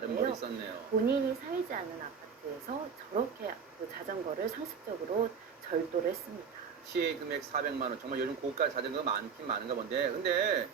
나름 머리 있는데요. 썼네요. 본인이 살지 않은 아파트에서 저렇게 그 자전거를 상습적으로 절도를 했습니다. 시의 금액 400만 원. 정말 요즘 고가 자전거 많긴 많은가 본데. 근데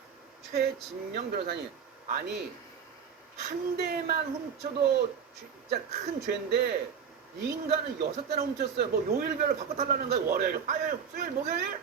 최진영 변호사님, 아니 한 대만 훔쳐도 진짜 큰 죄인데 이 인간은 6대나 훔쳤어요. 뭐 요일별로 바꿔 달라는 거예요. 월요일, 화요일, 수요일, 목요일?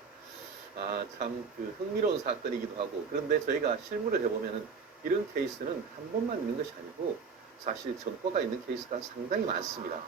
아, 참 그 흥미로운 사건이기도 하고 그런데 저희가 실무를 해보면은 이런 케이스는 한 번만 있는 것이 아니고 사실 전과가 있는 케이스가 상당히 많습니다.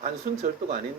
단순 절도가 아닌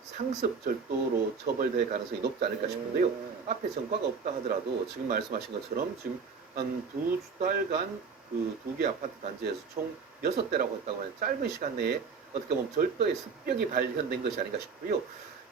상습 절도로 처벌될 가능성이 높지 않을까 싶은데요. 앞에 전과가 없다 하더라도 지금 말씀하신 것처럼 지금 한 2달간 그 2개 아파트 단지에서 총 6대라고 했다고 하면 짧은 시간 내에 어떻게 보면 절도의 습격이 발현된 것이 아닌가 싶고요.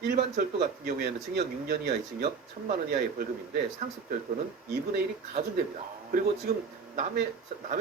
일반 절도 같은 경우에는 징역 6년 이하의 징역, 1,000만 원 이하의 벌금인데 상습 절도는 2분의 1이 가중됩니다. 그리고 지금 남의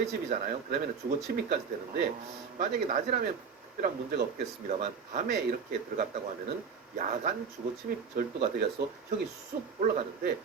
집이잖아요. 그러면 주거 침입까지 되는데 만약에 낮이라면 특별한 문제가 없겠습니다만 밤에 이렇게 들어갔다고 하면은 야간 주거 침입 절도가 되어서 형이 쑥 올라가는데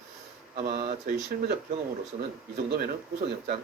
아마 저희 실무적 경험으로서는 이 정도면은 구속영장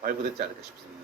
발부됐지 않을까 싶습니다.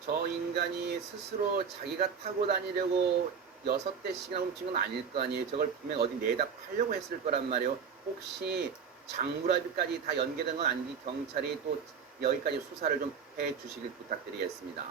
저 인간이 스스로 자기가 타고 다니려고 6대씩이나 훔친 건 아닐 거 아니에요. 저걸 분명 어디 내다 팔려고 했을 거란 말이에요. 혹시 장물아비까지 다 연계된 건 아닌지 경찰이 또 여기까지 수사를 좀 해 주시길 부탁드리겠습니다.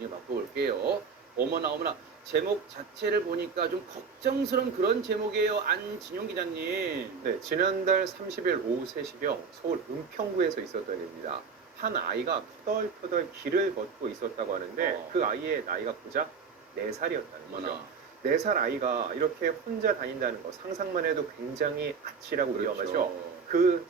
예, 맛볼게요. 어머나 어머나, 제목 자체를 보니까 좀 걱정스러운 그런 제목이에요. 안진용 기자님. 네, 지난달 30일 오후 3시경 서울 은평구에서 있었던 일입니다. 한 아이가 터덜터덜 길을 걷고 있었다고 하는데 그 아이의 나이가 고작 4살이었다는 거죠. 어머나. 4살 아이가 이렇게 혼자 다닌다는 거 상상만 해도 굉장히 아찔하고 그렇죠. 위험하죠. 그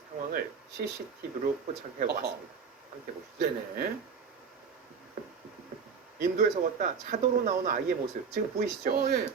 상황을 CCTV로 포착해 어허. 왔습니다. 함께 보시죠. 네네. 인도에서 걷다 차도로 나오는 아이의 모습 지금 보이시죠? 예.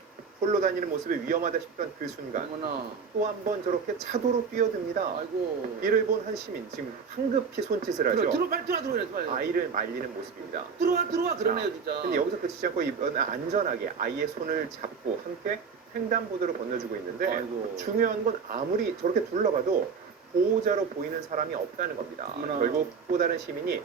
홀로 다니는 모습이 위험하다 싶던 그 순간 어머나. 또 한 번 저렇게 차도로 뛰어듭니다. 아이고. 이를 본 한 시민 지금 황급히 손짓을 하죠. 빨리 들어와. 아이를 말리는 모습입니다. 들어와 그러네요 진짜. 근데 여기서 그치지 않고 이번 안전하게 아이의 손을 잡고 함께 횡단보도를 건너주고 있는데 아이고. 중요한 건 아무리 저렇게 둘러봐도 보호자로 보이는 사람이 없다는 겁니다. 어머나. 결국 또 다른 시민이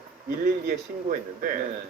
112에 신고했는데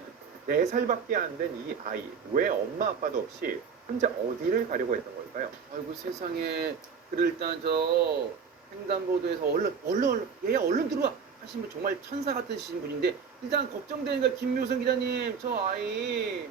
네. 4살밖에 안 된 이 아이 왜 엄마 아빠도 없이 혼자 어디를 가려고 했던 걸까요? 아이고 세상에. 그래 일단 저 횡단보도에서 얼른 얘야 얼른 들어와 하신 분 정말 천사 같으신 분인데 일단 걱정되는 거 김묘성 기자님, 저 아이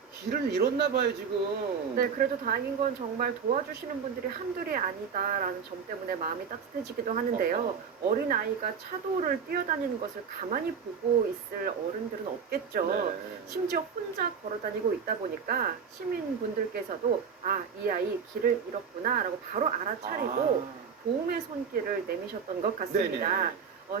길을 잃었나 봐요 지금. 네, 그래도 다행인 건 정말 도와주시는 분들이 한둘이 아니다라는 점 때문에 마음이 따뜻해지기도 하는데요. 어린아이가 차도를 뛰어다니는 것을 가만히 보고 있을 어른들은 없겠죠. 네. 심지어 혼자 걸어 다니고 있다 보니까 시민분들께서도 아, 이 아이 길을 잃었구나라고 바로 알아차리고 도움의 손길을 내미셨던 것 같습니다. 네네.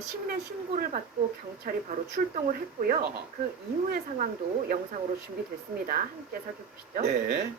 시민의 신고를 받고 경찰이 바로 출동을 했고요. 어허. 그 이후의 상황도 영상으로 준비됐습니다. 함께 살펴보시죠. 네.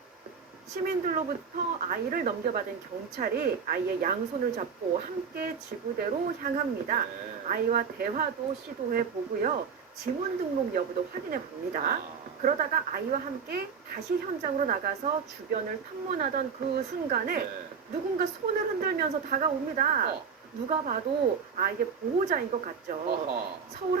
시민들로부터 아이를 넘겨받은 경찰이 아이의 양손을 잡고 함께 지구대로 향합니다. 네. 아이와 대화도 시도해 보고요. 지문 등록 여부도 확인해 봅니다. 그러다가 아이와 함께 다시 현장으로 나가서 주변을 탐문하던 그 순간에 네. 누군가 손을 흔들면서 다가옵니다. 누가 봐도 이게 보호자인 것 같죠. 어허. 서울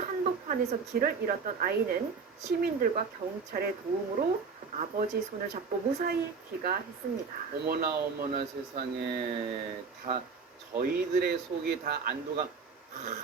한복판에서 길을 잃었던 아이는 시민들과 경찰의 도움으로 아버지 손을 잡고 무사히 귀가했습니다. 어머나 세상에. 다 저희들의 속이 다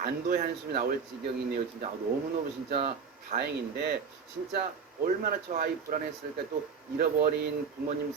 안도의 한숨이 나올 지경이네요 진짜. 너무너무 진짜 다행인데 진짜 얼마나 저 아이 불안했을까. 또 잃어버린 부모님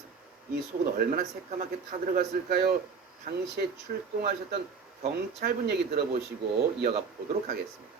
이 속은 얼마나 새까맣게 타들어갔을까요. 당시에 출동하셨던 경찰분 얘기 들어보시고 이어가 보도록 하겠습니다.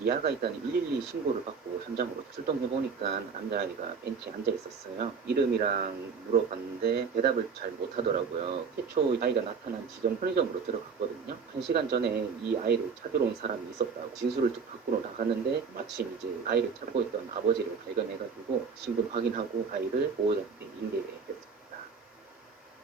니아가 있다는 112 신고를 받고 현장으로 출동해보니까 남자아이가 벤치에 앉아 있었어요. 이름이랑 물어봤는데 대답을 잘 못하더라고요. 최초 아이가 나타난 지점 편의점으로 들어갔거든요. 1시간 전에 이 아이를 찾으러 온 사람이 있었다고 진술을 듣고 밖으로 나갔는데 마침 이제 아이를 찾고 있던 아버지를 발견해가지고 신분 확인하고 아이를 보호자한테 인계했습니다.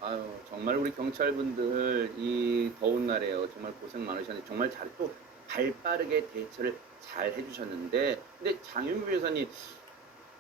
아유 정말 우리 경찰분들 이 더운 날에요 정말 고생 많으셨는데 정말 또 발빠르게 대처를 잘 해주셨는데, 근데 장윤미 변호사님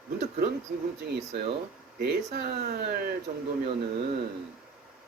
문득 그런 궁금증이 있어요. 4살 정도면은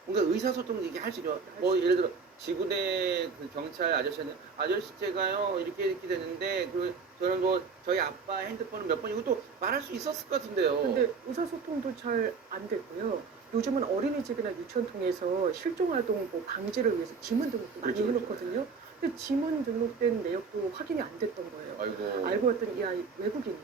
뭔가 의사소통 이게 할 수 있죠. 뭐 예를 들어 지구대 그 경찰 아저씨한테 아저씨 제가요 이렇게 됐는데 그 저는 뭐 저희 아빠 핸드폰은 몇 번 이것도 말할 수 있었을 것 같은데요. 근데 의사소통도 잘 안 되고요. 요즘은 어린이집이나 유치원 통해서 실종아동 뭐 방지를 위해서 지문 등록도 많이 그렇죠, 그렇죠. 해놓거든요. 근데 지문 등록된 내역도 확인이 안 됐던 거예요. 아이고. 알고 봤더니 이 아이 외국인이었던 거예요.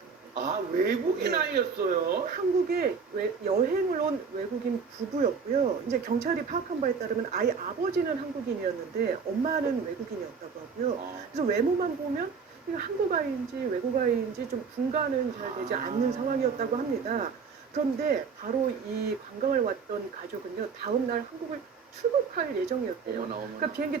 아 외국인 네. 아이였어요? 한국에 여행을 온 외국인 부부였고요. 이제 경찰이 파악한 바에 따르면 아이 아버지는 한국인이었는데 엄마는 외국인이었다고 하고요. 아, 그래서 외모만 보면 이게 한국 아이인지 외국 아이인지 좀 분간은 잘 되지 않는 상황이었다고 합니다. 그런데 바로 이 관광을 왔던 가족은요, 다음 날 한국을 출국할 예정이었대요. 어머나 어머나. 그러니까 비행기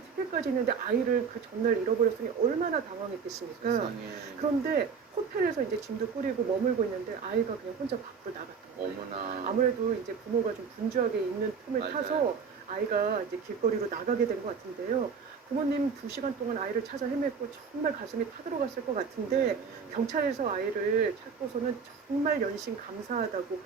티켓까지 있는데 아이를 그 전날 잃어버렸으니 얼마나 당황했겠습니까? 세상에. 그런데 호텔에서 이제 짐도 꾸리고 머물고 있는데 아이가 그냥 혼자 밖으로 나갔던 거예요. 어머나. 아무래도 이제 부모가 좀 분주하게 있는 틈을 맞아요. 타서 아이가 이제 길거리로 나가게 된 것 같은데요. 부모님 2시간 동안 아이를 찾아 헤맸고 정말 가슴이 타들어갔을 것 같은데 경찰에서 아이를 찾고서는 정말 연신 감사하다고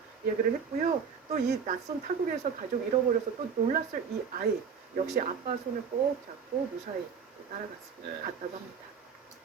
얘기를 했고요. 또 이 낯선 타국에서 가족 잃어버려서 또 놀랐을 이 아이 역시 아빠 손을 꼭 잡고 무사히 또 따라갔습니다. 네. 갔다고 합니다.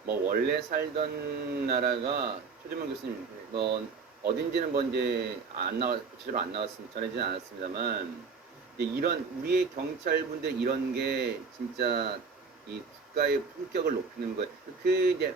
뭐 원래 살던 나라가 최재명 교수님 뭐 어딘지는 뭐 이제 안 나와 구체적으로 안 나왔으니 전해지는 않았습니다만 이제 이런 우리의 경찰분들 이런 게 진짜 이 국가의 품격을 높이는 거예요. 그 이제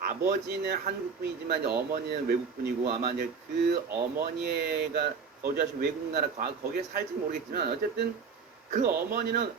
아버지는 한국 분이지만 이제 어머니는 외국 분이고 아마 이제 그 어머니가 거주하신 외국 나라 거기에 살지 모르겠지만 어쨌든 그 어머니는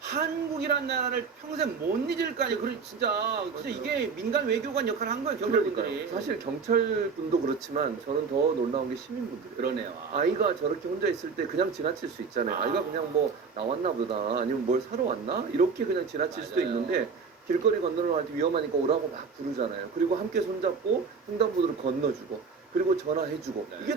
한국이라는 나라를 평생 못 잊을 거 아니에요. 그리고 진짜 이게 민간 외교관 역할을 한 거예요, 경찰분들이. 그러니까요. 사실 경찰분도 그렇지만 저는 더 놀라운 게 시민분들이에요. 그러네요. 아이가 저렇게 혼자 있을 때 그냥 지나칠 수 있잖아요. 아이가 그냥 뭐 나왔나 보다 아니면 뭘 사러 왔나 이렇게 그냥 지나칠 수도 맞아요. 있는데 길거리 건너갈 때 위험하니까 오라고 막 부르잖아요. 그리고 함께 손잡고 횡단보도를 건너주고 그리고 전화해주고 네. 이게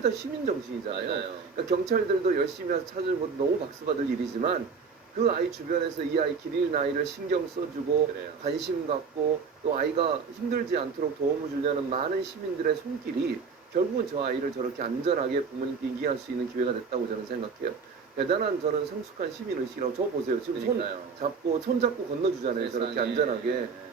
다 시민 정신이잖아요. 맞아요. 그러니까 경찰들도 열심히 해서 찾는 것도 너무 박수받을 일이지만 그 아이 주변에서 이 아이 길 잃은 아이를 신경 써주고 그래요. 관심 갖고 또 아이가 힘들지 않도록 도움을 주려는 많은 시민들의 손길이 결국은 저 아이를 저렇게 안전하게 부모님께 인계할 수 있는 기회가 됐다고 저는 생각해요. 대단한 저는 성숙한 시민의식이라고 저 보세요. 지금 그러니까요. 손 잡고 건너주잖아요. 저렇게 세상에. 안전하게.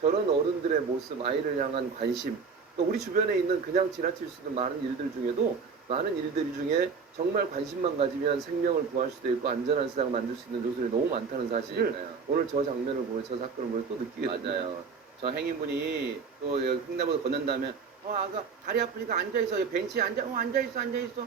저런 어른들의 모습, 아이를 향한 관심, 또 우리 주변에 있는 그냥 지나칠 수 있는 많은 일들 중에도 많은 일들 중에 정말 관심만 가지면 생명을 구할 수도 있고 안전한 세상을 만들 수 있는 요소들이 너무 많다는 사실을 그러니까요. 오늘 저 장면을 보면 저 사건을 보면 또 느끼게 됩니다. 맞아요. 저 행인분이 또 여기 횡단보도 건넌 다음에 아가 다리 아프니까 앉아 있어. 벤치에 앉아 있어.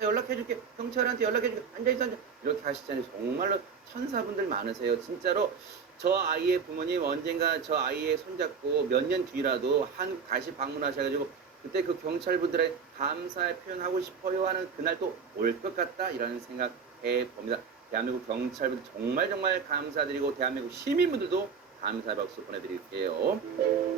연락해 줄게. 경찰한테 연락해 줄게. 앉아 있어. 이렇게 하시잖아요. 정말로 천사분들 많으세요. 진짜로 저 아이의 부모님 언젠가 저 아이의 손잡고 몇 년 뒤라도 한국 다시 방문하셔가지고 그때 그 경찰분들의 감사의 표현하고 싶어요 하는 그날 또 올 것 같다 이런 생각해 봅니다. 대한민국 경찰분들 정말 감사드리고 대한민국 시민분들도 감사 박수 보내드릴게요.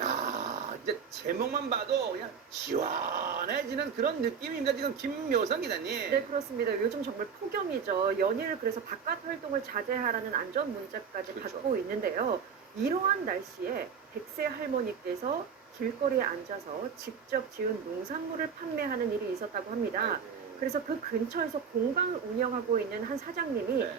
야, 이제 제목만 봐도 그냥 시원해지는 그런 느낌입니다. 지금 김묘성 기자님. 네, 그렇습니다. 요즘 정말 폭염이죠. 연일 그래서 바깥 활동을 자제하라는 안전 문자까지 그렇죠. 받고 있는데요. 이러한 날씨에 100세 할머니께서 길거리에 앉아서 직접 지은 농산물을 판매하는 일이 있었다고 합니다. 그래서 그 근처에서 공방을 운영하고 있는 한 사장님이 네.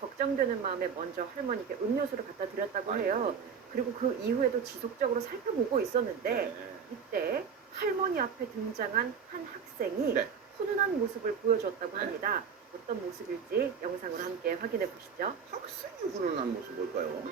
걱정되는 마음에 먼저 할머니께 음료수를 갖다 드렸다고 해요. 그리고 그 이후에도 지속적으로 살펴보고 있었는데 네. 이때 할머니 앞에 등장한 한 학생이 네. 훈훈한 모습을 보여줬다고 네. 합니다. 어떤 모습일지 영상으로 함께 확인해 보시죠. 학생이 훈훈한 모습 뭘까요?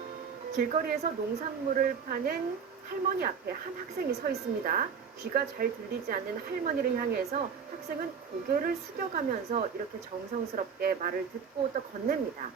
길거리에서 농산물을 파는 할머니 앞에 한 학생이 서 있습니다. 귀가 잘 들리지 않는 할머니를 향해서 학생은 고개를 숙여가면서 이렇게 정성스럽게 말을 듣고 또 건넵니다.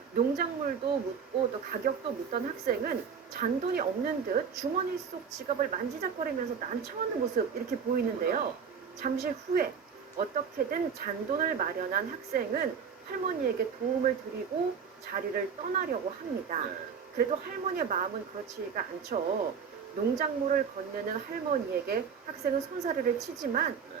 농작물도 묻고 또 가격도 묻던 학생은 잔돈이 없는 듯 주머니 속 지갑을 만지작거리면서 난처하는 모습 이렇게 보이는데요. 잠시 후에 어떻게든 잔돈을 마련한 학생은 할머니에게 도움을 드리고 자리를 떠나려고 합니다. 네. 그래도 할머니의 마음은 그렇지가 않죠. 농작물을 건네는 할머니에게 학생은 손사래를 치지만 네.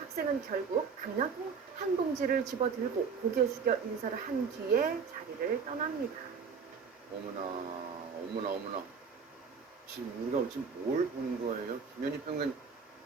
학생은 결국 강낭콩 한 봉지를 집어들고 고개 숙여 인사를 한 뒤에 자리를 떠납니다. 어머나. 지금 우리가 지금 뭘 보는 거예요? 김현희 평론가님,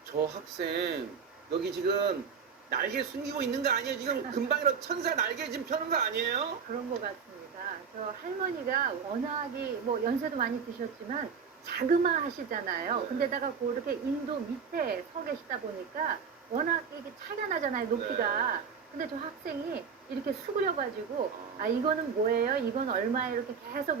저 학생 여기 지금 날개 숨기고 있는 거 아니에요? 지금 금방이라도 천사 날개 지금 펴는 거 아니에요? 그런 것 같습니다. 저 할머니가 워낙에 뭐 연세도 많이 드셨지만 자그마하시잖아요. 네. 근데다가 그렇게 인도 밑에 서 계시다 보니까 워낙 이게 차이가 나잖아요, 높이가. 근데 저 학생이 이렇게 수그려가지고 아 이거는 뭐예요? 이건 얼마예요? 이렇게 계속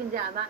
이제 아마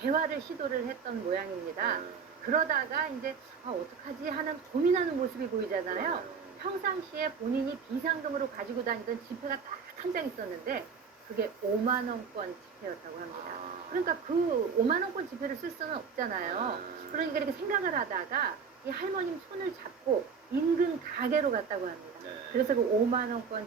대화를 시도를 했던 모양입니다. 그러다가 이제 어떡하지 하는 고민하는 모습이 보이잖아요. 평상시에 본인이 비상금으로 가지고 다니던 지폐가 딱 한 장 있었는데 그게 5만 원권 지폐였다고 합니다. 그러니까 그 5만 원권 지폐를 쓸 수는 없잖아요. 그러니까 이렇게 생각을 하다가 이 할머님 손을 잡고 인근 가게로 갔다고 합니다. 그래서 그 5만 원권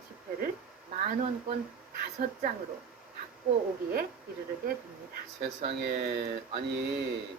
지폐를 10,000원권 5장으로 바꿔오기에 이르게 됩니다. 세상에 아니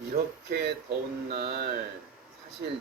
이렇게 더운 날 사실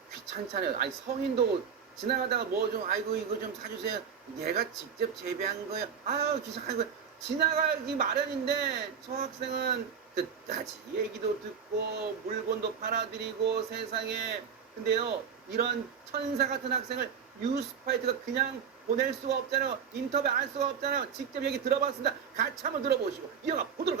귀찮잖아요. 아니 성인도 지나가다가 뭐 좀 아이고 이거 좀 사주세요. 얘가 직접 재배한 거예요. 아유 귀찮아요. 지나가기 마련인데 저 학생은 끝까지 얘기도 듣고 물건도 팔아드리고 세상에 근데요 이런 천사 같은 학생을 뉴스파이트가 그냥 보낼 수가 없잖아요. 인터뷰 안 할 수가 없잖아요. 직접 얘기 들어봤습니다. 같이 한번 들어보시고 이어가 보도록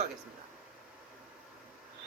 하겠습니다.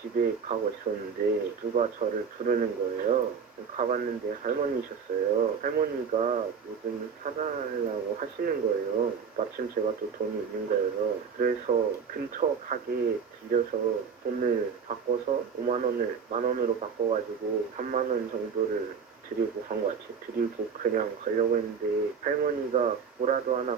집에 가고 있었는데 누가 저를 부르는 거예요. 가봤는데 할머니셨어요. 할머니가 요즘 사달라고 하시는 거예요. 마침 제가 또 돈이 있는 거예요. 그래서 근처 가게에 들려서 돈을 바꿔서 5만 원을 10,000원으로 바꿔가지고 3만 원 정도를 드리고 간 것 같아요. 드리고 그냥 가려고 했는데 할머니가 뭐라도 하나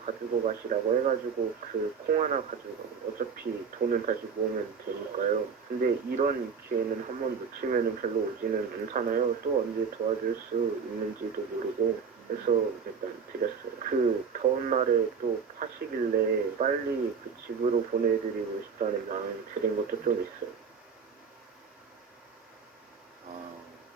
가지고 가시라고 해가지고 그 콩 하나 가지고 어차피 돈을 다시 모으면 되니까요. 근데 이런 기회는 한번 놓치면 별로 오지는 않잖아요. 또 언제 도와줄 수 있는지도 모르고 그래서 일단 드렸어요. 그 더운 날에 또 파시길래 빨리 그 집으로 보내드리고 싶다는 마음이 드린 것도 좀 있어요.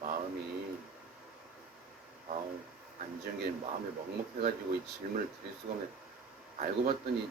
마음이 안 좋은 게 마음이 먹먹해가지고 이 질문을 드릴 수가 없네. 알고 봤더니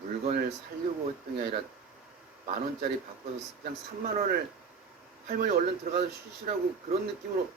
물건을 살려고 했던 게 아니라 10,000원짜리 바꿔서 그냥 3만 원을 할머니 얼른 들어가서 쉬시라고 그런 느낌으로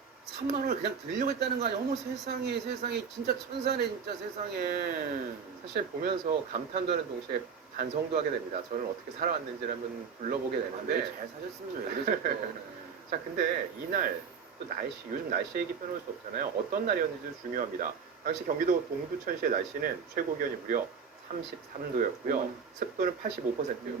3만 원을 그냥 드리려고 했다는 거 아니야? 어머 세상에 세상에 진짜 천사네 진짜 세상에. 사실 보면서 감탄도 하는 동시에 반성도 하게 됩니다. 저는 어떻게 살아왔는지를 한번 둘러보게 되는데 잘 사셨으면 왜 그러셨어. 자, 근데 이날 또 날씨, 요즘 날씨 얘기 빼놓을 수 없잖아요. 어떤 날이었는지도 중요합니다. 당시 경기도 동두천시의 날씨는 최고 기온이 무려 33도였고요. 습도는 85%,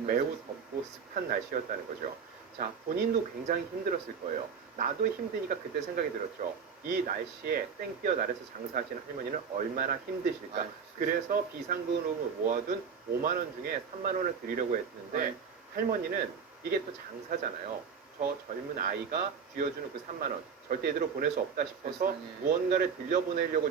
매우 덥고 습한 날씨였다는 거죠. 자, 본인도 굉장히 힘들었을 거예요. 나도 힘드니까 그때 생각이 들었죠. 이 날씨에 땡볕 아래서 장사하시는 할머니는 얼마나 힘드실까. 그래서 비상금으로 모아둔 5만 원 중에 3만 원을 드리려고 했는데 할머니는 이게 또 장사잖아요. 저 젊은 아이가 쥐어주는 그 3만 원 절대 이대로 보낼 수 없다 싶어서 세상에. 무언가를 들려보내려고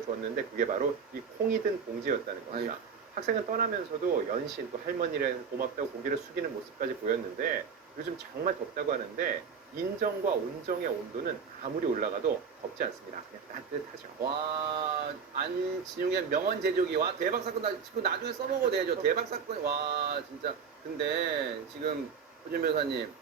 줬는데 그게 바로 이 콩이 든 봉지였다는 겁니다. 아이고. 학생은 떠나면서도 연신 또 할머니를 고맙다고 고개를 숙이는 모습까지 보였는데 요즘 정말 덥다고 하는데 인정과 온정의 온도는 아무리 올라가도 덥지 않습니다. 그냥 따뜻하죠. 와, 안진용의 명언 제조기. 와, 대박 사건. 나중에 써먹어도 되죠. 대박 사건. 와, 진짜. 근데 지금 호준 변호사님,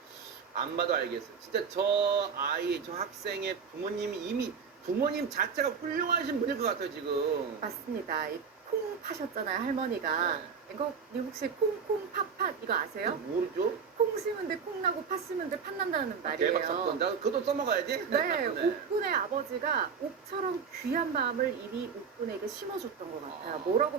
안 봐도 알겠어요. 진짜 저 아이, 저 학생의 부모님이 이미 부모님 자체가 훌륭하신 분일 것 같아요, 지금. 맞습니다. 이 콩 파셨잖아요, 할머니가. 네. 이거 혹시 콩콩 팥팥 이거 아세요? 모르죠? 콩 심은데 콩 나고 팥 심은데 팥 난다는 말이에요. 대박 사건. 나 그것도 써먹어야지. 네, 옥군의 아버지가 옥처럼 귀한 마음을 이미 옥군에게 심어줬던 것 같아요. 뭐라고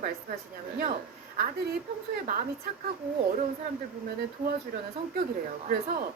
말씀하시냐면요. 아들이 평소에 마음이 착하고 어려운 사람들 보면은 도와주려는 성격이래요. 그래서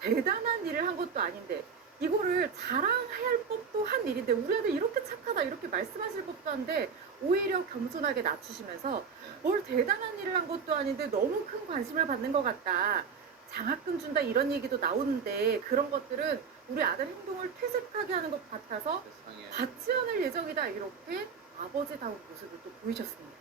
대단한 일을 한 것도 아닌데 이거를 자랑할 법도 한 일인데 우리 아들 이렇게 착하다 이렇게 말씀하실 법도 한데 오히려 겸손하게 낮추시면서 뭘 대단한 일을 한 것도 아닌데 너무 큰 관심을 받는 것 같다. 장학금 준다 이런 얘기도 나오는데 그런 것들은 우리 아들 행동을 퇴색하게 하는 것 같아서 세상에. 받지 않을 예정이다 이렇게 아버지다운 모습을 또 보이셨습니다.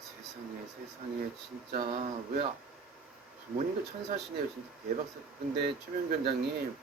세상에 진짜 왜 부모님도 천사시네요 진짜 대박 사건. 근데 최명 위원장님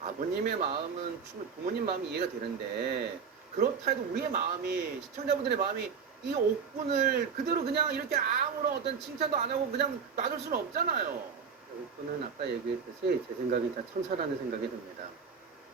아버님의 마음은 충분히 부모님 마음이 이해가 되는데 그렇다 해도 우리의 마음이 시청자분들의 마음이 이 옥군을 그대로 그냥 이렇게 아무런 어떤 칭찬도 안 하고 그냥 놔둘 수는 없잖아요. 옥군은 아까 얘기했듯이 제 생각엔 진짜 천사라는 생각이 듭니다.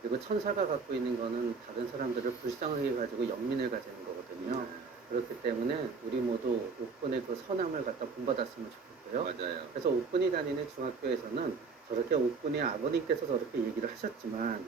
그리고 천사가 갖고 있는 거는 다른 사람들을 불쌍하게 가지고 연민을 가지는 거거든요. 그렇기 때문에 우리 모두 옥군의 그 선함을 갖다 본받았으면 좋겠고요. 맞아요. 그래서 옥군이 다니는 중학교에서는 저렇게 옥군의 아버님께서 저렇게 얘기를 하셨지만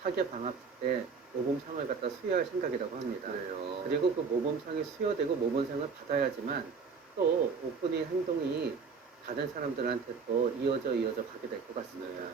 학예 방학 때 모범상을 갖다 수여할 생각이라고 합니다. 그래요. 그리고 그 모범상이 수여되고 모범상을 받아야지만 또 옥군의 행동이 다른 사람들한테 또 이어져 가게 될 것 같습니다. 네.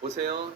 보세요.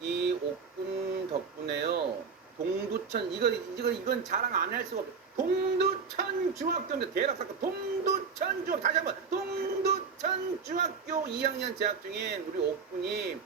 이 옥군 덕분에요. 동두천 이건 자랑 안 할 수가 없어요. 동두천 중학교입니다. 대략 사건 동두천 중학 다시 한번 동두천 중학교 2학년 재학 중인 우리 옥군이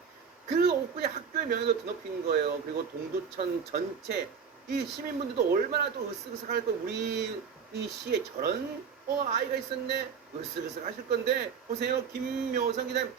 그 옥군이 학교의 명예도 드높인 거예요. 그리고 동두천 전체 이 시민분들도 얼마나 또 으쓱으쓱할 거예요. 우리 이 시에 저런 아이가 있었네 으쓱으쓱 하실 건데 보세요. 김묘성 기자님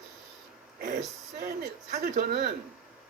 SNS 사실 저는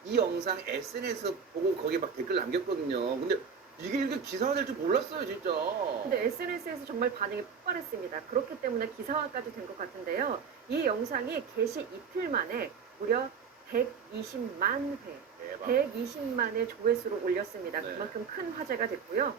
이 영상 SNS 보고 거기에 막 댓글 남겼거든요. 근데 이게 이렇게 기사화 될 줄 몰랐어요, 진짜. 근데 SNS에서 정말 반응이 폭발했습니다. 그렇기 때문에 기사화까지 된 것 같은데요. 이 영상이 게시 이틀 만에 무려 120만 회, 대박. 120만의 조회수를 올렸습니다. 네. 그만큼 큰 화제가 됐고요.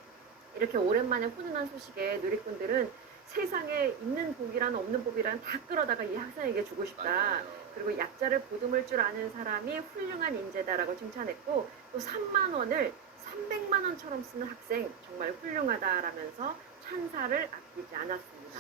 이렇게 오랜만에 훈훈한 소식에 누리꾼들은 세상에 있는 복이란 없는 복이란 다 끌어다가 이 학생에게 주고 싶다. 맞아요. 그리고 약자를 보듬을 줄 아는 사람이 훌륭한 인재다라고 칭찬했고 또 3만 원을 300만 원처럼 쓰는 학생 정말 훌륭하다라면서 찬사를 아끼지 않았습니다.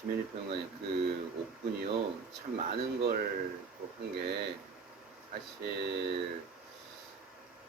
김현일 평론가님 그 옥군이요 참 많은 걸 한 게 사실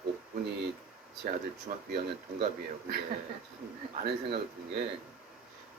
옥군이 제 아들 중학교 2학년 동갑이에요. 근데 참 많은 생각을 든 게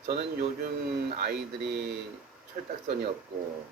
저는 요즘 아이들이 철딱선이 없고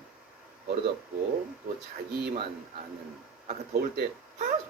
버릇없고 또 자기만 아는 아까 더울 때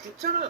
귀찮아요.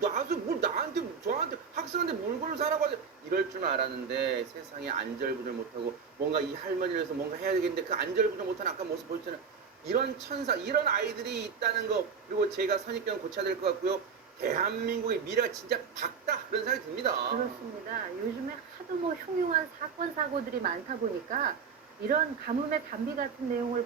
나와서 뭘 나한테 저한테 학생한테 물건을 사라고 하지 이럴 줄 알았는데 세상에 안절부절 못하고 뭔가 이 할머니를 위해서 뭔가 해야 되겠는데 그 안절부절 못하는 아까 모습 보였잖아요. 이런 천사 이런 아이들이 있다는 거 그리고 제가 선입견 고쳐야 될 것 같고요. 대한민국의 미래가 진짜 밝다 그런 생각이 듭니다. 그렇습니다. 요즘에 하도 뭐 흉흉한 사건 사고들이 많다 보니까 이런 가뭄의 단비 같은 내용을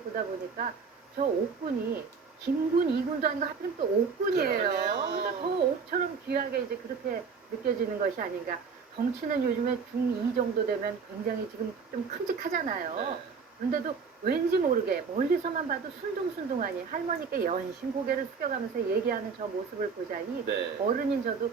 보다 보니까 저 옥군이 김군, 이군도 아니고 하필이면 또 옥군이에요. 그러네요. 그러니까 더 옥처럼 귀하게 이제 그렇게 느껴지는 것이 아닌가. 덩치는 요즘에 중2 정도 되면 굉장히 지금 좀 큼직하잖아요. 네. 그런데도 왠지 모르게 멀리서만 봐도 순둥순둥하니 할머니께 연신 고개를 숙여가면서 얘기하는 저 모습을 보자니 네. 어른인 저도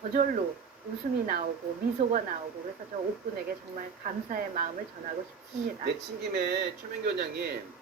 저절로 웃음이 나오고 미소가 나오고 그래서 저 옥군에게 정말 감사의 마음을 전하고 싶습니다. 내친 김에 최명기 원장님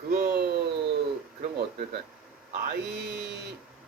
그런 거 어떨까요?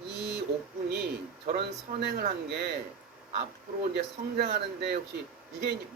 이 옥군이 저런 선행을 한 게 앞으로 이제 성장하는데 혹시 이게 이제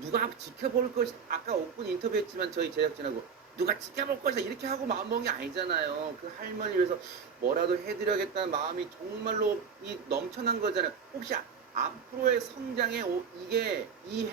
누가 지켜볼 것이 아까 옥군 인터뷰했지만 저희 제작진하고 누가 지켜볼 것이다 이렇게 하고 마음먹은 게 아니잖아요. 그 할머니를 위해서 뭐라도 해드려야겠다는 마음이 정말로 이 넘쳐난 거잖아요. 혹시 앞으로의 성장에 이게 이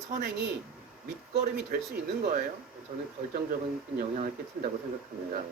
선행이 밑거름이 될 수 있는 거예요? 저는 결정적인 영향을 끼친다고 생각합니다.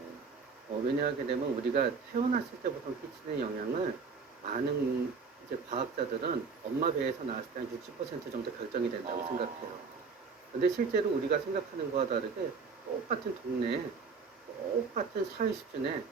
왜냐하게 되면 우리가 태어났을 때부터 끼치는 영향을 많은 이제 과학자들은 엄마 배에서 나왔을 때 한 60% 정도 결정이 된다고 생각해요. 근데 실제로 우리가 생각하는 거와 다르게 똑같은 동네에 똑같은 사회 수준에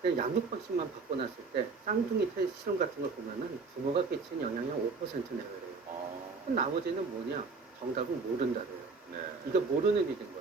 그냥 양육방식만 바꿔놨을 때 쌍둥이 실험 같은 걸 보면은 부모가 끼치는 영향이 5% 내외래요. 그럼 나머지는 뭐냐? 정답은 모른다래요. 네. 이게 모르는 일인 거죠.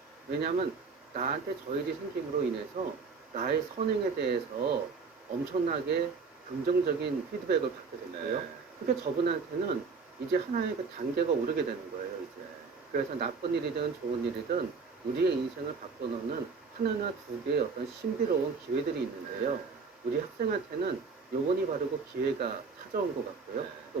왜냐하면 나한테 저 일이 생김으로 인해서 나의 선행에 대해서 엄청나게 긍정적인 피드백을 받게 됐고요. 네. 그러니까 저분한테는 이제 하나의 그 단계가 오르게 되는 거예요, 이제. 그래서 나쁜 일이든 좋은 일이든 우리의 인생을 바꿔놓는 하나나 두 개의 어떤 신비로운 기회들이 있는데요. 우리 학생한테는 요건이 바르고 기회가 찾아온 것 같고요. 또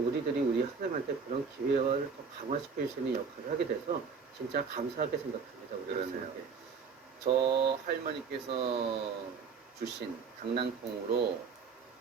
우리들이 우리 학생한테 그런 기회를 더 강화시킬 수 있는 역할을 하게 돼서 진짜 감사하게 생각합니다. 우리 그러네요. 학생에게. 저 할머니께서 주신 강낭콩으로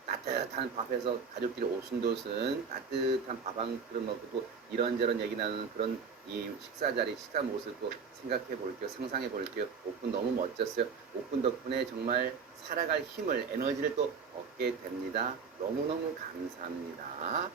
따뜻한 밥에서 가족끼리 오순도순 따뜻한 밥 한 그릇 먹고 또 이런저런 얘기 나누는 그런 이 식사 자리, 식사 모습도 생각해 볼게요. 상상해 볼게요. 옥군 너무 멋졌어요. 옥군 덕분에 정말 살아갈 힘을, 에너지를 또 얻게 됩니다. 너무너무 감사합니다.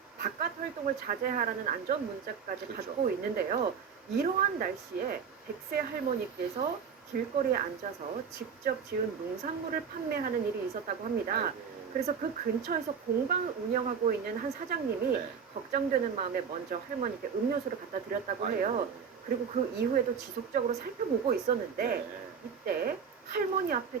바깥 활동을 자제하라는 안전 문자까지 그렇죠. 받고 있는데요. 이러한 날씨에 100세 할머니께서 길거리에 앉아서 직접 지은 농산물을 판매하는 일이 있었다고 합니다. 그래서 그 근처에서 공방을 운영하고 있는 한 사장님이 네. 걱정되는 마음에 먼저 할머니께 음료수를 갖다 드렸다고 해요. 그리고 그 이후에도 지속적으로 살펴보고 있었는데 네. 이때 할머니 앞에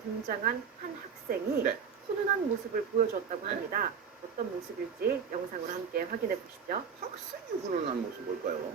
등장한 한 학생이 네. 훈훈한 모습을 보여줬다고 네. 합니다. 어떤 모습일지 영상으로 함께 확인해 보시죠. 학생이 훈훈한 모습 뭘까요?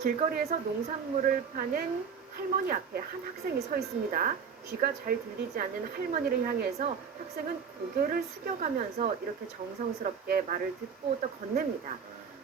길거리에서 농산물을 파는 할머니 앞에 한 학생이 서 있습니다. 귀가 잘 들리지 않는 할머니를 향해서 학생은 고개를 숙여가면서 이렇게 정성스럽게 말을 듣고 또 건넵니다.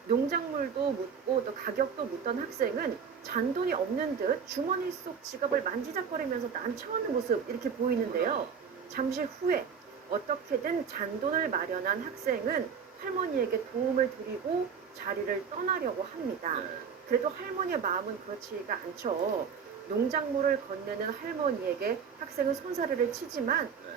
농작물도 묻고 또 가격도 묻던 학생은 잔돈이 없는 듯 주머니 속 지갑을 만지작거리면서 난처하는 모습 이렇게 보이는데요. 잠시 후에 어떻게든 잔돈을 마련한 학생은 할머니에게 도움을 드리고 자리를 떠나려고 합니다. 네. 그래도 할머니의 마음은 그렇지가 않죠. 농작물을 건네는 할머니에게 학생은 손사래를 치지만 네.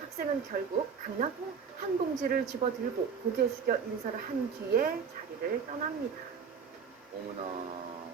학생은 결국 강낭콩 한 봉지를 집어들고 고개 숙여 인사를 한 뒤에 자리를 떠납니다. 어머나,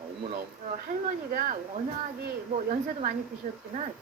어머나. 할머니가 워낙에 뭐 연세도 많이 드셨지만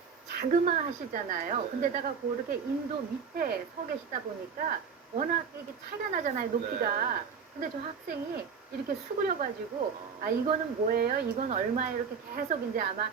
자그마하시잖아요. 네. 근데다가 그렇게 인도 밑에 서 계시다 보니까 워낙 이게 차이가 나잖아요, 높이가. 네. 근데 저 학생이 이렇게 수그려가지고 아 이거는 뭐예요? 이건 얼마예요? 이렇게 계속 이제 아마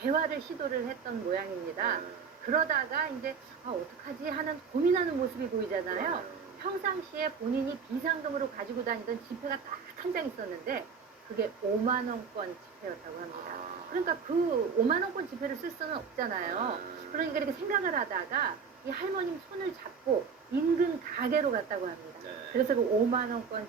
대화를 시도를 했던 모양입니다. 네. 그러다가 이제 아 어떡하지 하는 고민하는 모습이 보이잖아요. 네. 평상시에 본인이 비상금으로 가지고 다니던 지폐가 딱 한 장 있었는데 그게 5만 원권 지폐였다고 합니다. 그러니까 그 5만 원권 지폐를 쓸 수는 없잖아요. 그러니까 이렇게 생각을 하다가 이 할머님 손을 잡고 인근 가게로 갔다고 합니다. 네. 그래서 그 5만 원권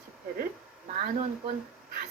지폐를 10,000원권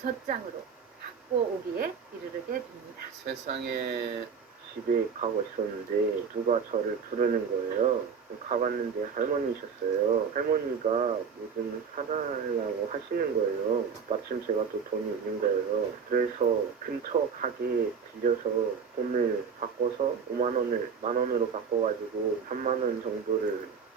5장으로 바꿔오기에 이르게 됩니다. 세상에. 집에 가고 있었는데 누가 저를 부르는 거예요. 가봤는데 할머니셨어요. 할머니가 뭐 좀 사달라고 하시는 거예요. 마침 제가 또 돈이 있는 거예요. 그래서 근처 가게에 들려서 돈을 바꿔서 5만 원을 10,000원으로 바꿔가지고 3만 원 정도를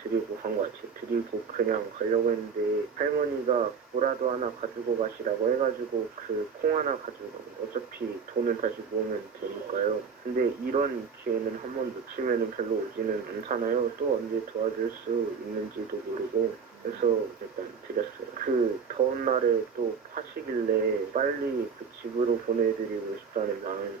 드리고 간 것 같아요. 드리고 그냥 가려고 했는데 할머니가 뭐라도 하나 가지고 가시라고 해가지고 그 콩 하나 가지고 가고 어차피 돈을 다시 모으면 되니까요. 근데 이런 기회는 한번 놓치면 별로 오지는 않잖아요. 또 언제 도와줄 수 있는지도 모르고 그래서 일단 드렸어요. 그 더운 날에 또 파시길래 빨리 그 집으로 보내드리고 싶다는 마음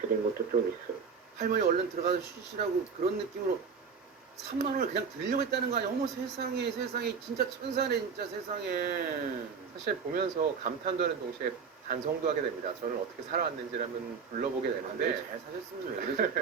드린 것도 좀 있어요. 할머니 얼른 들어가서 쉬시라고 그런 느낌으로 3만 원을 그냥 드리려고 했다는 거 아니야? 어머 세상에 세상에 진짜 천사네 진짜 세상에. 사실 보면서 감탄도 하는 동시에 반성도 하게 됩니다. 저는 어떻게 살아왔는지를 한번 불러보게 되는데 잘 사셨으면 왜 그러셨어.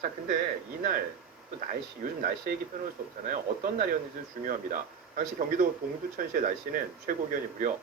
자, 근데 이날 또 날씨, 요즘 날씨 얘기 빼놓을 수 없잖아요. 어떤 날이었는지도 중요합니다. 당시 경기도 동두천시의 날씨는 최고 기온이 무려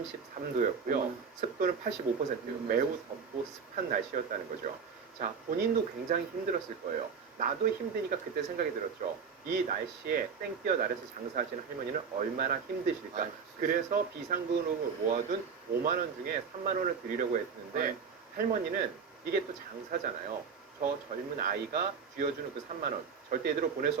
33도였고요. 습도는 85%, 매우 덥고 습한 날씨였다는 거죠. 자, 본인도 굉장히 힘들었을 거예요. 나도 힘드니까 그때 생각이 들었죠. 이 날씨에 땡볕 아래서 장사하시는 할머니는 얼마나 힘드실까. 아유, 그래서 비상금으로 모아둔 5만 원 중에 3만 원을 드리려고 했는데 아유. 할머니는 이게 또 장사잖아요. 저 젊은 아이가 쥐어주는 그 3만 원 절대 이대로 보낼 수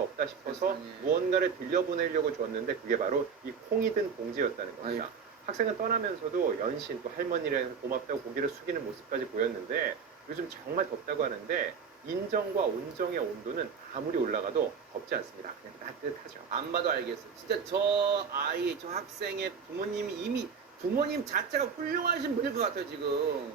없다 싶어서 세상에. 무언가를 들려보내려고 줬는데 그게 바로 이 콩이 든 봉지였다는 겁니다. 아유. 학생은 떠나면서도 연신 또 할머니랑 고맙다고 고개를 숙이는 모습까지 보였는데 요즘 정말 덥다고 하는데 인정과 온정의 온도는 아무리 올라가도 덥지 않습니다. 그냥 따뜻하죠. 안 봐도 알겠어. 진짜 저 아이, 저 학생의 부모님이 이미 부모님 자체가 훌륭하신 분일 것 같아요 지금.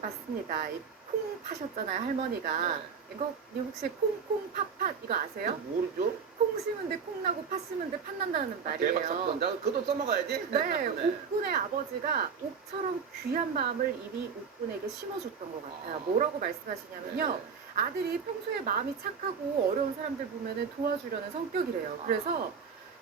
맞습니다. 이 콩 파셨잖아요, 할머니가. 네. 이거 혹시 콩콩 팥팥 이거 아세요? 모르죠? 콩 심은데 콩 나고 팥 심은데 팥 난다는 말이에요. 대박 사건. 나 그것도 써먹어야지. 네, 옥군의 아버지가 옥처럼 귀한 마음을 이미 옥군에게 심어줬던 것 같아요. 뭐라고 말씀하시냐면요. 아들이 평소에 마음이 착하고 어려운 사람들 보면은 도와주려는 성격이래요. 그래서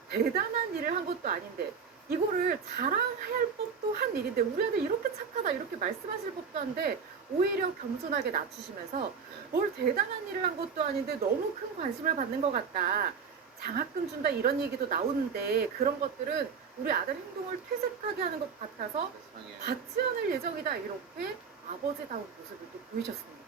대단한 일을 한 것도 아닌데 이거를 자랑할 법도 한 일인데 우리 아들 이렇게 착하다 이렇게 말씀하실 법도 한데 오히려 겸손하게 낮추시면서 뭘 대단한 일을 한 것도 아닌데 너무 큰 관심을 받는 것 같다. 장학금 준다 이런 얘기도 나오는데 그런 것들은 우리 아들 행동을 퇴색하게 하는 것 같아서 세상에. 받지 않을 예정이다 이렇게 아버지다운 모습을 또 보이셨습니다.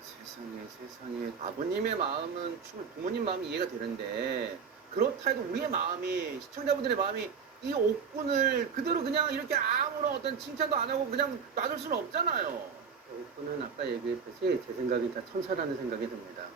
세상에 세상에. 아버님의 마음은 충분히 부모님 마음이 이해가 되는데 그렇다 해도 우리의 마음이 시청자분들의 마음이 이 옥군을 그대로 그냥 이렇게 아무런 어떤 칭찬도 안 하고 그냥 놔둘 수는 없잖아요. 옥구는 아까 얘기했듯이 제 생각엔 다 천사라는 생각이 듭니다.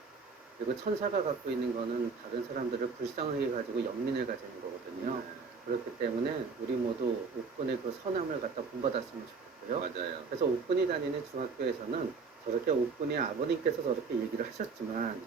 그리고 천사가 갖고 있는 거는 다른 사람들을 불쌍하게 가지고 연민을 가지는 거거든요. 그렇기 때문에 우리 모두 옥군의 그 선함을 갖다 본받았으면 좋겠고요. 맞아요. 그래서 옥군이 다니는 중학교에서는 저렇게 옥군의 아버님께서 저렇게 얘기를 하셨지만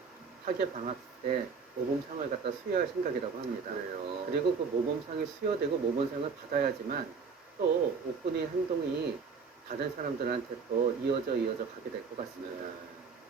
학예 방학 때 모범상을 갖다 수여할 생각이라고 합니다. 그래요. 그리고 그 모범상이 수여되고 모범상을 받아야지만 또 옥군의 행동이 다른 사람들한테 또 이어져 가게 될 것 같습니다.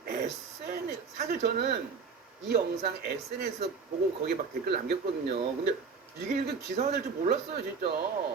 SNS 사실 저는 이 영상 SNS 보고 거기에 막 댓글 남겼거든요. 근데 이게 이렇게 기사화 될 줄 몰랐어요, 진짜.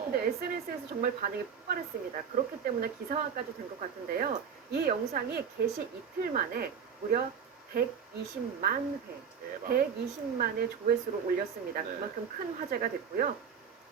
근데 SNS에서 정말 반응이 폭발했습니다. 그렇기 때문에 기사화까지 된 것 같은데요. 이 영상이 게시 이틀 만에 무려 120만 회, 대박. 120만의 조회수를 올렸습니다. 네. 그만큼 큰 화제가 됐고요.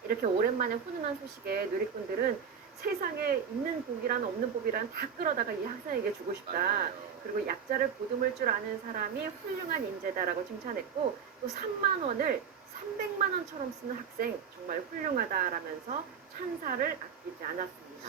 이렇게 오랜만에 훈훈한 소식에 누리꾼들은 세상에 있는 복이란 없는 복이란 다 끌어다가 이 학생에게 주고 싶다. 맞아요. 그리고 약자를 보듬을 줄 아는 사람이 훌륭한 인재다라고 칭찬했고 또 3만 원을 300만 원처럼 쓰는 학생 정말 훌륭하다라면서 찬사를 아끼지 않았습니다.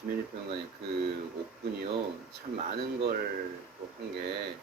김현일 평론가님, 그 옥군이요 참 많은 걸 또 한 게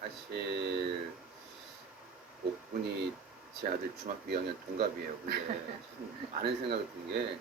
사실 옥군이 제 아들 중학교 2학년 동갑이에요. 근데 참 많은 생각이 든 게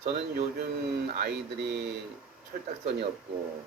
저는 요즘 아이들이 철딱선이 없고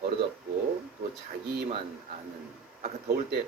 버릇없고 또 자기만 아는 아까 더울 때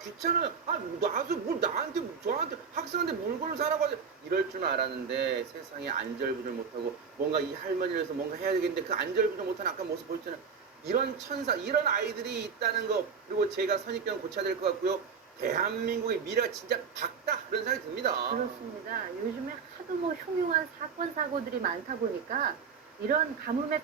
귀찮아요. 나도 뭘 나한테 저한테 학생한테 물건을 사라고 하지 이럴 줄 알았는데 세상에 안절부절 못하고 뭔가 이 할머니를 해서 뭔가 해야 되겠는데 그 안절부절 못하는 아까 모습 보였잖아요. 이런 천사 이런 아이들이 있다는 거 그리고 제가 선입견 고쳐야 될 것 같고요. 대한민국의 미래가 진짜 밝다 그런 생각이 듭니다. 그렇습니다. 요즘에 하도 뭐 흉흉한 사건 사고들이 많다 보니까 이런 가뭄의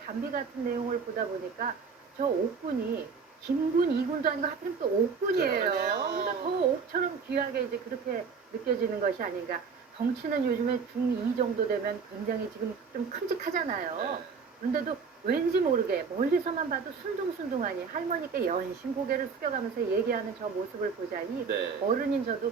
단비 같은 내용을 보다 보니까 저 옥군이 김군, 이군도 아니고 하필 또 옥군이에요. 그러네요. 그러니까 더 옥처럼 귀하게 이제 그렇게 느껴지는 것이 아닌가. 덩치는 요즘에 중2 정도 되면 굉장히 지금 좀 큼직하잖아요. 네. 그런데도 왠지 모르게 멀리서만 봐도 순둥순둥하니 할머니께 연신 고개를 숙여가면서 얘기하는 저 모습을 보자니 네. 어른인 저도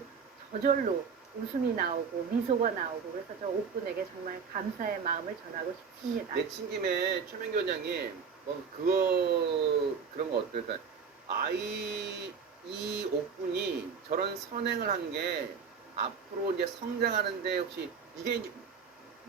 저절로 웃음이 나오고 미소가 나오고 그래서 저 옥군에게 정말 감사의 마음을 전하고 싶습니다. 내친 김에 최명기 원장님 그런 거 어떨까? 이 옥군이 저런 선행을 한 게 앞으로 이제 성장하는데 혹시 이게 이제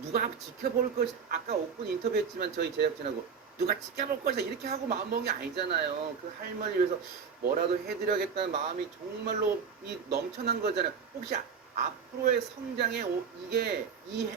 누가 지켜볼 것이 아까 옥군 인터뷰했지만 저희 제작진하고 누가 지켜볼 것이다 이렇게 하고 마음먹은 게 아니잖아요. 그 할머니 위해서 뭐라도 해드려야겠다는 마음이 정말로 이 넘쳐난 거잖아요. 혹시 앞으로의 성장에 이게 이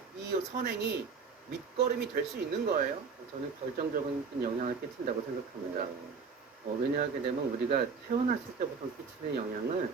선행이 밑거름이 될 수 있는 거예요? 저는 결정적인 영향을 끼친다고 생각합니다. 왜냐하게 되면 우리가 태어났을 때부터 끼치는 영향을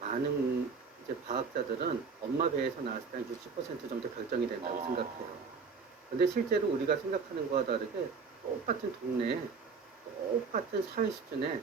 많은 이제 과학자들은 엄마 배에서 나왔을 때 한 60% 정도 결정이 된다고 생각해요. 근데 실제로 우리가 생각하는 거와 다르게 똑같은 동네에 똑같은 사회 수준에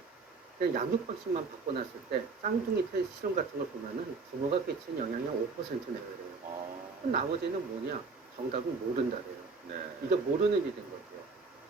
그냥 양육방식만 바꿔놨을 때 쌍둥이 실험 같은 걸 보면은 부모가 끼치는 영향이 5% 내외래요. 그럼 나머지는 뭐냐? 정답은 모른다래요. 네. 이게 모르는 일이 된 거죠.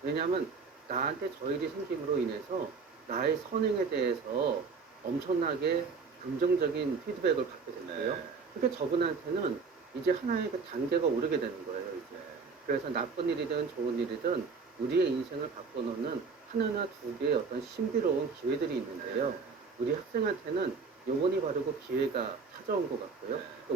왜냐하면 나한테 저 일이 생김으로 인해서 나의 선행에 대해서 엄청나게 긍정적인 피드백을 받게 된 거예요. 네. 그러니까 저분한테는 이제 하나의 그 단계가 오르게 되는 거예요. 이제. 그래서 나쁜 일이든 좋은 일이든 우리의 인생을 바꿔놓는 하나나 두 개의 어떤 신비로운 기회들이 있는데요. 우리 학생한테는 요번이 바르고 기회가 찾아온 것 같고요. 또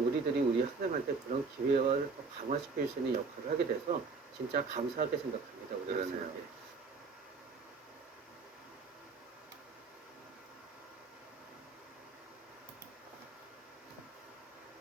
우리들이 우리 학생한테 그런 기회를 더 강화시킬 수 있는 역할을 하게 돼서 진짜 감사하게 생각합니다. 우리 그러네요. 학생에게.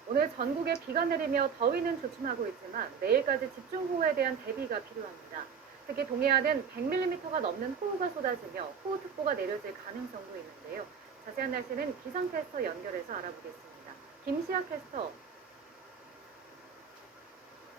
오늘 전국에 비가 내리며 더위는 주춤하고 있지만 내일까지 집중호우에 대한 대비가 필요합니다. 특히 동해안은 100mm가 넘는 호우가 쏟아지며 호우특보가 내려질 가능성도 있는데요. 자세한 날씨는 기상캐스터 연결해서 알아보겠습니다. 김시아 캐스터.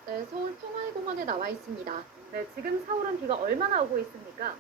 네, 서울 평화의 공원에 나와 있습니다. 네, 지금 서울은 비가 얼마나 오고 있습니까?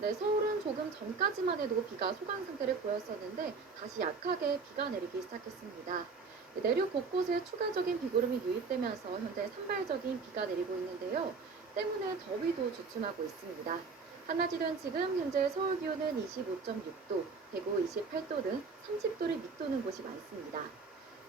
네, 서울은 조금 전까지만 해도 비가 소강 상태를 보였었는데 다시 약하게 비가 내리기 시작했습니다. 네, 내륙 곳곳에 추가적인 비구름이 유입되면서 현재 산발적인 비가 내리고 있는데요. 때문에 더위도 주춤하고 있습니다. 한낮이 된 지금 현재 서울 기온은 25.6도, 대구 28도 등 30도를 밑도는 곳이 많습니다.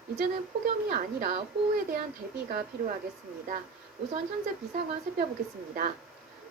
이제는 폭염이 아니라 호우에 대한 대비가 필요하겠습니다. 우선 현재 비 상황 살펴보겠습니다.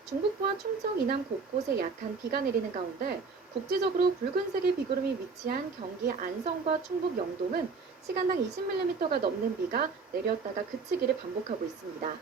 중북부와 충청 이남 곳곳에 약한 비가 내리는 가운데 국지적으로 붉은색의 비구름이 위치한 경기 안성과 충북 영동은 시간당 20mm가 넘는 비가 내렸다가 그치기를 반복하고 있습니다.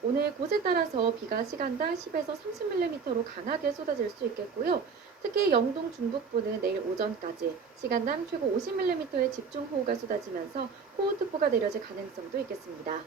오늘 곳에 따라서 비가 시간당 10에서 30mm로 강하게 쏟아질 수 있겠고요. 특히 영동 중북부는 내일 오전까지 시간당 최고 50mm의 집중호우가 쏟아지면서 호우특보가 내려질 가능성도 있겠습니다.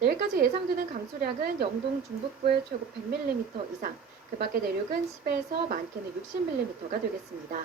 내일까지 예상되는 강수량은 영동 중북부의 최고 100mm 이상, 그 밖의 내륙은 10에서 많게는 60mm가 되겠습니다.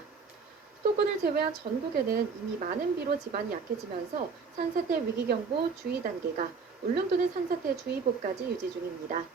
수도권을 제외한 전국에는 이미 많은 비로 지반이 약해지면서 산사태 위기경보 주의 단계가 울릉도는 산사태 주의보까지 유지 중입니다.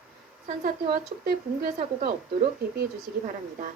산사태와 축대 붕괴 사고가 없도록 대비해 주시기 바랍니다.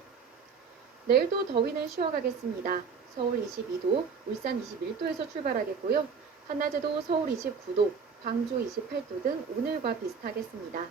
내일도 더위는 쉬어가겠습니다. 서울 22도, 울산 21도에서 출발하겠고요. 한낮에도 서울 29도, 광주 28도 등 오늘과 비슷하겠습니다.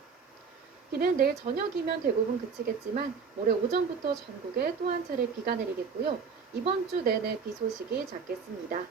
비는 내일 저녁이면 대부분 그치겠지만 모레 오전부터 전국에 또 한 차례 비가 내리겠고요. 이번 주 내내 비 소식이 잦겠습니다.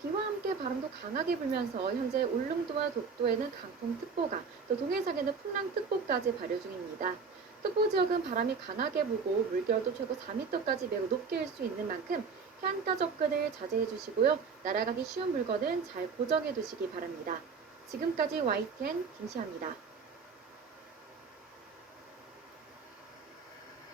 비와 함께 바람도 강하게 불면서 현재 울릉도와 독도에는 강풍특보가, 또 동해상에는 풍랑특보까지 발효 중입니다. 특보 지역은 바람이 강하게 불고 물결도 최고 4m까지 매우 높게 일 수 있는 만큼 해안가 접근을 자제해 주시고요. 날아가기 쉬운 물건은 잘 고정해 두시기 바랍니다. 지금까지 YTN 김시아입니다.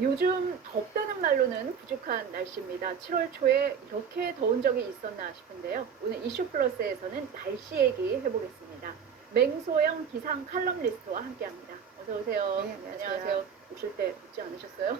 요즘 덥다는 말로는 부족한 날씨입니다. 7월 초에 이렇게 더운 적이 있었나 싶은데요. 오늘 이슈 플러스에서는 날씨 얘기 해보겠습니다. 맹소영 기상 칼럼니스트와 함께합니다. 어서 오세요. 네, 안녕하세요. 오실 때 덥지 않으셨어요?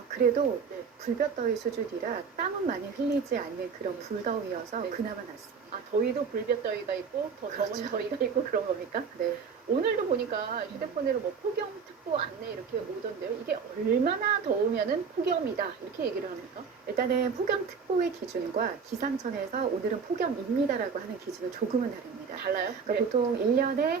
그래도 네. 불볕더위 수준이라 땀은 많이 흘리지 않는 그런 불더위여서 네. 그나마 낫습니다. 아, 더위도 불볕더위가 있고 더 더운 그렇죠. 더위가 있고 그런 겁니까? 네. 오늘도 보니까 휴대폰으로 뭐 폭염특보 안내 이렇게 오던데요. 이게 얼마나 더우면은 폭염이다 이렇게 얘기를 합니까? 일단은 폭염특보의 기준과 기상청에서 오늘은 폭염입니다라고 하는 기준은 조금은 다릅니다. 달라요? 그러니까 네. 보통 1년에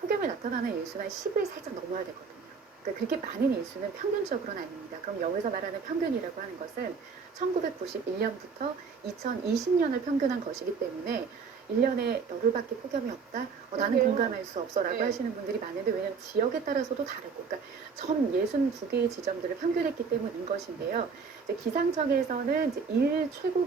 폭염이 나타나는 일수는 한 10을 살짝 넘어야 되거든요. 그러니까 그렇게 많은 일수는 평균적으로는 아닙니다. 그럼 여기서 말하는 평균이라고 하는 것은 1991년부터 2020년을 평균한 것이기 때문에 1년에 열흘밖에 폭염이 없다? 나는 그러게요. 공감할 수 없어라고 네. 하시는 분들이 많은데 왜냐하면 지역에 따라서도 다르고 그러니까 전 62개의 지점들을 평균했기 때문인 것인데요. 이제 기상청에서는 이제 일 최고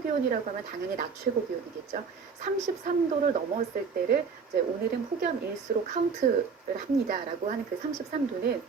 기온이라고 하면 당연히 낮 최고 기온이겠죠. 33도를 넘었을 때를 이제 오늘은 폭염일수로 카운트를 합니다라고 하는 그 33도는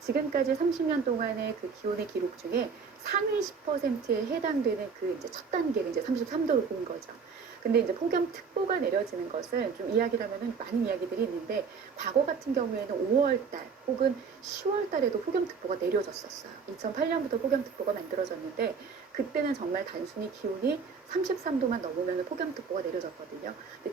지금까지 30년 동안의 그 기온의 기록 중에 상위 10%에 해당되는 그 이제 첫 단계를 이제 33도로 본 거죠. 근데 이제 폭염특보가 내려지는 것은 좀 이야기를 하면은 많은 이야기들이 있는데 과거 같은 경우에는 5월달 혹은 10월달에도 폭염특보가 내려졌었어요. 2008년부터 폭염특보가 만들어졌는데 그때는 정말 단순히 기온이 33도만 넘으면 폭염특보가 내려졌거든요. 근데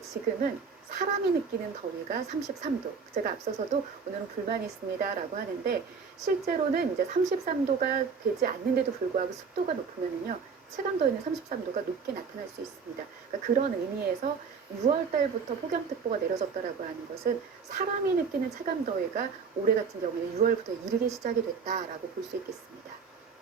지금은 사람이 느끼는 더위가 33도. 제가 앞서서도 오늘은 불만이 있습니다라고 하는데 실제로는 이제 33도가 되지 않는데도 불구하고 습도가 높으면은요. 체감더위는 33도가 높게 나타날 수 있습니다. 그러니까 그런 의미에서 6월 달부터 폭염특보가 내려졌다라고 하는 것은 사람이 느끼는 체감더위가 올해 같은 경우에는 6월부터 이르게 시작이 됐다라고 볼 수 있겠습니다.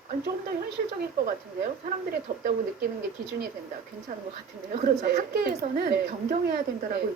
아니 좀 더 현실적일 것 같은데요. 사람들이 덥다고 느끼는 게 기준이 된다. 괜찮은 것 같은데요. 그렇죠. 네. 학계에서는 네. 변경해야 된다라고 네.